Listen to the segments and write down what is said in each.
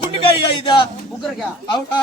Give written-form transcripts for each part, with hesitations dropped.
గుండెకాయ ఇదా ముగ్గురుగా అవునా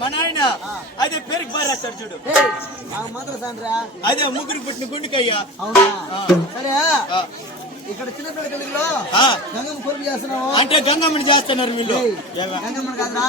మా నాయన అదే పేరుకి బారేస్తాడు చూడు మాత్రం సాండ్రా అదే ముగ్గురికి పుట్టిన గుండెకాయ అవునా సరే ఇక్కడ చిన్నపిల్ల తెలుగులో గంగమ్మ కొలుపు చేస్తున్నావు అంటే గంగమ్మని చేస్తున్నారు వీళ్ళు గంగమ్మని కాదురా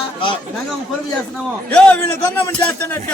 గంగమ్మ కొలుపు చేస్తున్నాము వీళ్ళు గంగమ్మని చేస్తున్నట్ట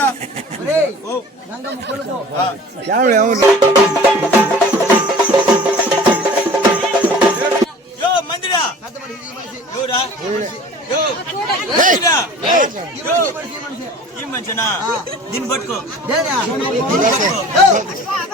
గంగమ్మ కొలుపు మందిరా ఈ మనిషినా దీన్ని పట్టుకో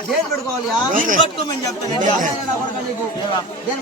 దేని పెట్టుకోవాలి దీన్ని పట్టుకోమని చెప్తానండి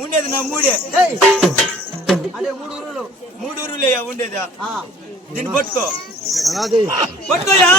ఉండేది నా మూడే అంటే 3 ఊరులు 3 ఊరులే ఉండేదా దీన్ని పట్టుకో పట్టుకోయా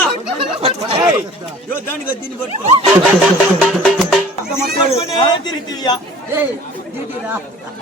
దానికి దీన్ని పట్టుకో తిరిగియా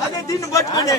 అదే దీన్ని పట్టుకోండి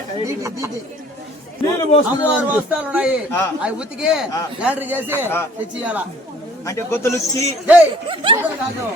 అమ్మవారు వస్తాలు ఉన్నాయి అవి ఉతికి లాండ్రీ చేసి తెచ్చియాల అంటే గొద్దలు ఉతికి కాదు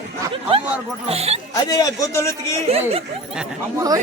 అమ్మవారు గుట్టలు అదే గొద్దలు ఉతికి అమ్మవారు